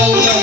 Hallelujah.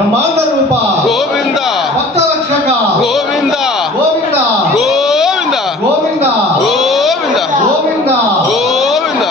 బ్రహ్మాండ రూప గోవింద భక్త రక్షక గోవింద గోవింద గోవింద గోవింద గోవింద గోవింద గోవింద.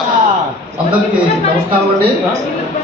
అందరికీ నమస్కారం అండి.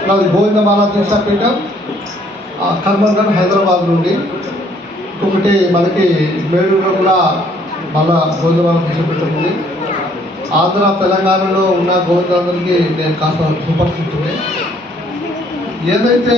నాది గోవిందమాల దీక్షాపీఠం, కర్మన్ హైదరాబాద్ నుండి. ఇంకొకటి మనకి మేడూరులో కూడా మళ్ళా గోవిందమాల దీక్షాపీఠం ఉంది. ఆంధ్ర తెలంగాణలో ఉన్న గోవిందులందరికీ నేను కాస్త చూపడుతుంటే, ఏదైతే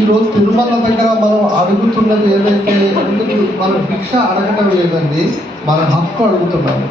ఈరోజు తిరుమల దగ్గర మనం అడుగుతున్నది ఏదైతే, ఎందుకు మనం భిక్ష అడగటం లేదండి, మన హక్కు అడుగుతున్నాము.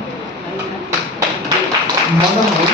మనము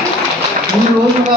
ఈ రోజున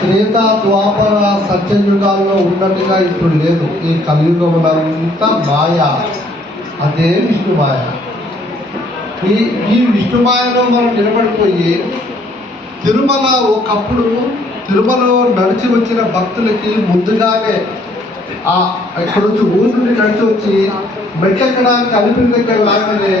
త్రేత ద్వాపర సత్యయుగాల్లో ఉన్నట్టుగా ఇప్పుడు లేదు. ఈ కలియుగంలో అంతా మాయ, అదే విష్ణుమాయ. ఈ విష్ణుమాయలో మనం నిలబడిపోయి తిరుమల ఒకప్పుడు తిరుమలలో నడిచి వచ్చిన భక్తులకి ముందుగానే ఇక్కడ నుంచి ఊరి నుండి నడిచి వచ్చి మెట్లెక్కడానికి అలిపిరి దగ్గర రాగానే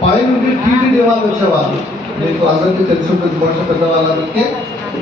పైనుండి టీటీడీ వాళ్ళు వచ్చేవాళ్ళు. మీకు అందరికీ తెలిసి ఉంటుంది, బహుశా పెద్దవాళ్ళందరికీ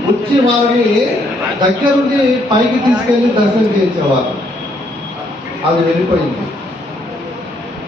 వచ్చి వారిని దగ్గరుండి పైకి తీసుకెళ్ళి దర్శనం చేయించేవారు. అది వెళ్ళిపోయింది.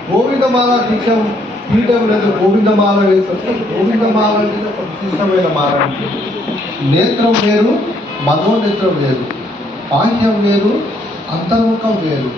గోవిందమాల దీక్ష పీఠం లేదు, గోవిందమాల వేస్తే గోవిందమాల అనేది ఒక విశిష్టమైన మాల. నేత్రం వేరు, మనోనేత్రం వేరు, బాహ్యం వేరు, అంతర్ముఖం వేరు,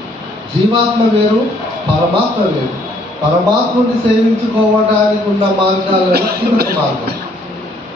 జీవాత్మ వేరు, పరమాత్మ వేరు. పరమాత్మని సేవించుకోవడానికి ఉన్న మార్గాలలో ఒక మార్గం.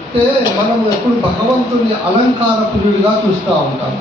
అంటే మనం ఎప్పుడు భగవంతుని అలంకార ప్రియుడిగా చూస్తూ ఉంటాం.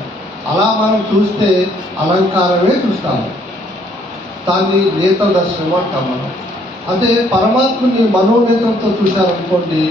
అలా మనం చూస్తే అలంకారమే చూస్తాము. దాన్ని నేత్ర దర్శనం అంటాం మనం. అదే పరమాత్మని మనోనేత్రంతో చూశారనుకోండి,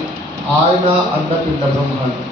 ఆయన అండపిండ బ్రహ్మాండం.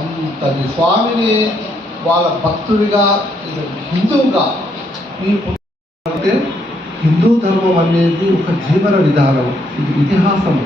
అంతటి స్వామిని వాళ్ళ భక్తుడిగా, హిందువుగా అంటే హిందూ ధర్మం అనేది ఒక జీవన విధానం, ఇది ఇతిహాసము,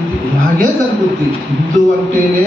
ఇది ఇలాగే జరుగుద్ది. హిందూ అంటేనే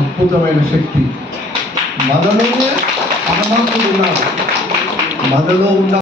అద్భుతమైన శక్తి. మనలోనే పరమాత్ముడు ఉన్నాడు, మనలో ఉన్న